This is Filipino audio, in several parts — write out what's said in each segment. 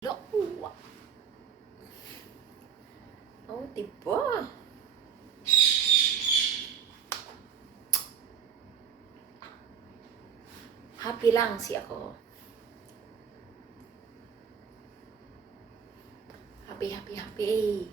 Nakuha. Oh, diba? Happy lang si ako. Happy, happy, happy.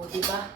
Oh, diba?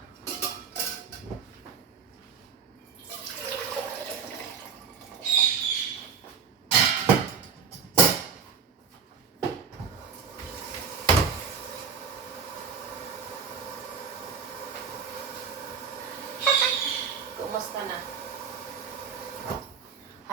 Kumusta na?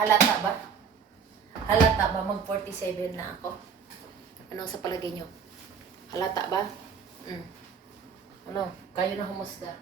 Halata ba? Halata ba mag 47 na ako? Ano sa palagay nyo? Halata ba? Ano? Kayo na humusga.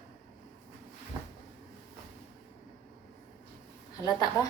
Halata ba?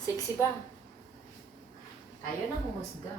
Sexy ba? Kayo na humusga.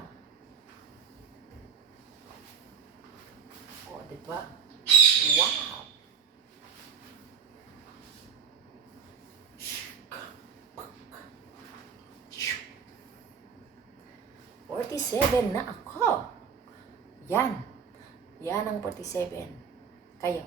Oh, diba? Wow! 47 na ako. Yan. Yan ang 47. Kayo,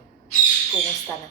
kumusta na?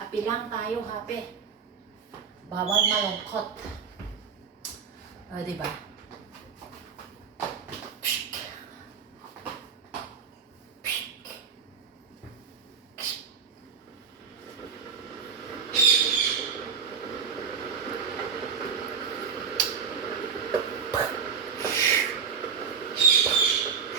Happy lang tayo, happy. Bawal malungkot. O, diba?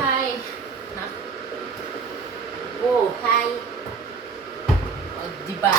Hi. Ha? Oh, hi. O, diba?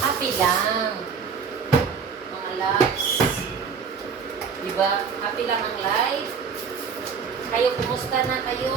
Happy lang. Mga loves. Diba? Happy lang ang life. Kayo, kumusta na kayo?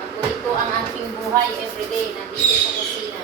Ako, ito ang aking buhay everyday. Nandito sa kusina.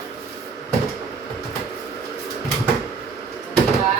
Diba?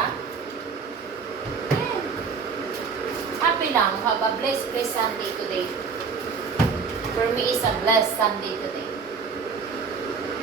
Happy lang. Have a blessed Sunday today. For me, it's a blessed Sunday today.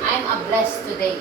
I'm a blessed today.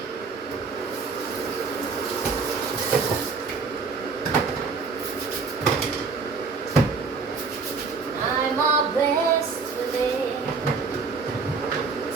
I'm a blessed today.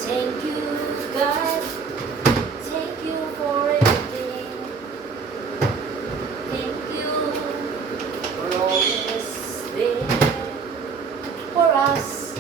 Thank you, God. Thank you for everything. Thank you for always being for us.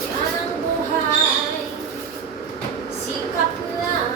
Yan ang buhay. Sikap lang.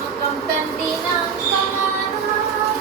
Makamtan din ang pangarap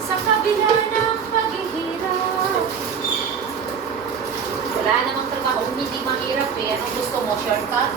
sa kabila ng paghihirap. Wala namang trabaho hindi mahirap eh. Anong gusto mo? Shortcut?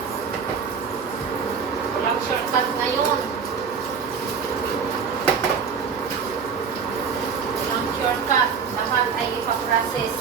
Walang shortcut ngayon. Walang shortcut. Lahat ay ipaprocess.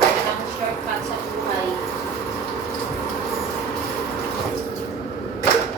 Walang shortcut sa buhay.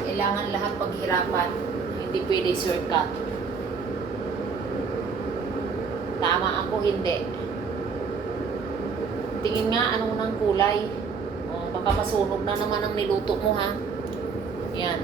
Kailangan lahat paghirapan. Hindi pwede shortcut. Tama ako, hindi. Tingin nga anong nang kulay. O, baka masunog na naman ang niluto mo, ha? Yan.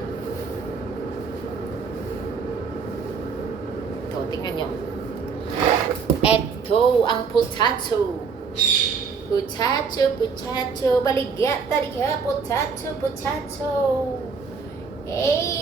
Ito, tingnan nyo. Ito ang potato. Potato, potato. Baligya, taligya. Potato, potato.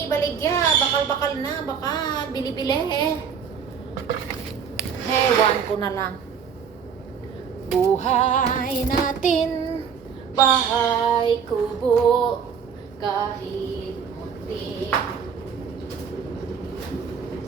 Baligya. Bakal-bakal na. Baka bili-bili. Hewan ko na lang. Buhay natin, bahay kubo, kahit munti.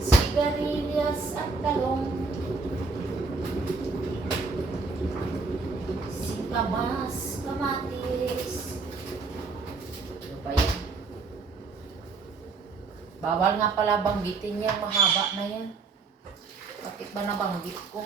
Sigarilyas at talong, singkamas, kamatis. Ano ba yan? Bawal nga pala banggitin yan. Mahaba na yan. Bakit ba nabanggit ko?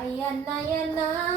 Ayan na, yan na.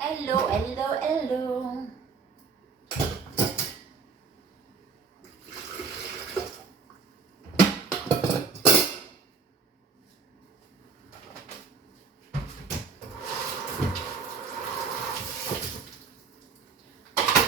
Hello, hello, hello.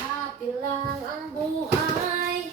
Happy lang ang buhay.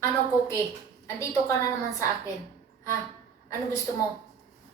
Ano, Cookie? Andito ka na naman sa akin. Ha? Ano gusto mo?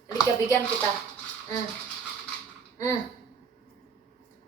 Halika, bigyan kita.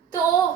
Ito, oh.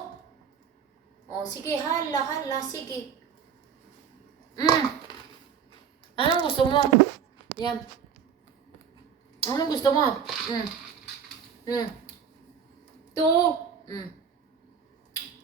Oh, sige, hala, sige. Anong gusto mo? Yan. Anong gusto mo? Ito.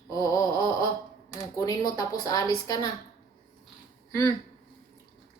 Oo. Kunin mo tapos alis ka na.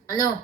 Ano?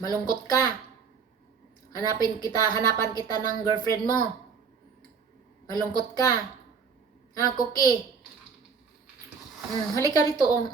Malungkot ka. Hanapan kita ng girlfriend mo. Malungkot ka. Ha, Cookie? Halika rito, oh.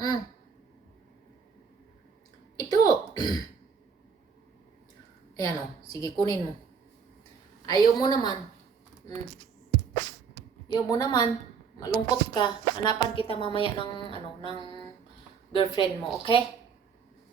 Ito. Ayan, oh. Sige, kunin mo. Ayaw mo naman. Ayaw mo naman. Malungkot ka. Hanapan kita mamaya ng girlfriend mo, okay?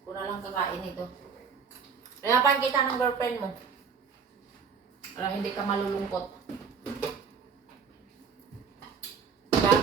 Kung na lang kakain ito. Hanapan kita ng girlfriend mo. Para hindi ka malulungkot. Diba?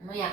Mamaya.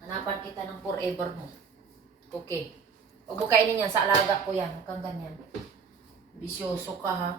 Hanapan kita ng forever mo. Okay. Huwag mo kainin yan. Sa alaga ko yan. Huwag kang ganyan. Bisyoso ka, ha?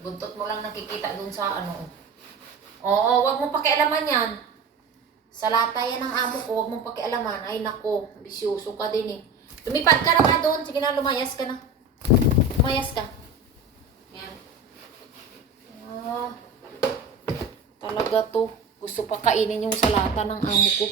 Buntot mo lang nakikita dun sa ano. Oo, huwag mo pakialaman yan. Sa lata yan ng amo ko, huwag mo pakialaman. Ay, nako. Bisyoso ka din eh. Lumipad ka na nga doon. Sige na, lumayas ka na. Lumayas ka. Yan. Talaga to. Gusto pa kainin yung salata ng amo ko.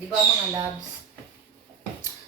Diba mga loves?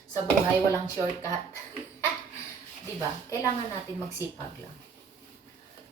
Sa buhay walang shortcut. Diba? Kailangan natin magsipag lang.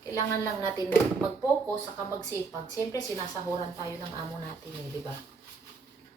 Kailangan lang natin mag-focus saka magsipag. Siyempre sinasahuran tayo ng amo natin eh, diba?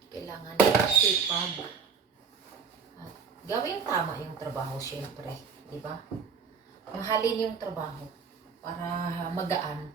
Kailangan magsipag. At gawing tama yung trabaho siyempre. Diba? Mahalin yung trabaho para magaan.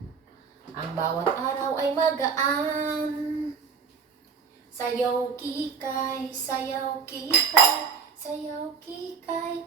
Ang bawat araw ay magaan. Sayaw kikay, sayaw kikay, sayaw kikay.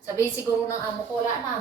Sabihin siguro ng amo ko, wala na.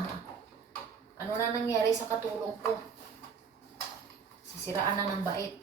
Ano na nangyari sa katulong ko? Sisiraan na ng bait.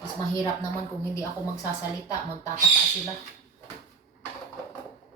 Mas mahirap naman kung hindi ako magsasalita, magtataka sila.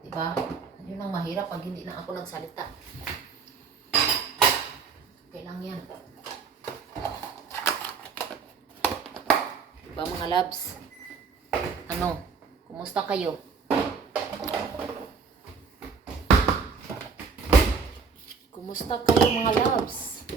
Diba? Yun ang mahirap pag hindi na ako nagsalita. Okay lang yan. Diba mga labs? Ano? Kumusta kayo? Kumusta kayo mga labs?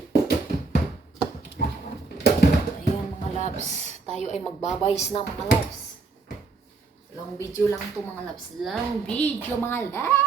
Ayan mga labs. Tayo ay magbabayis na mga labs. Long video lang to mga labs. Long video mga labs.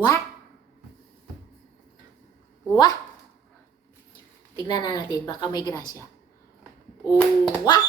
What? Wah! Tignan na natin, baka may grasya. Wah!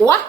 Wah!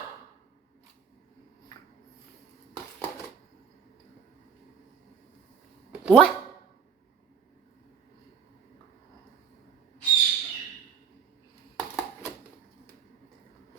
Wah!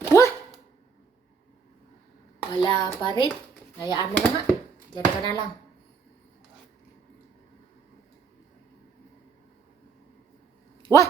Wah! Wala pa rin. Hayaan mo na nga. Diyan ka na lang. Wah!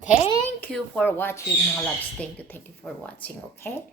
Thank you for watching, mga loves. Thank you for watching, okay?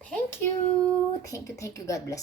Thank you. God bless.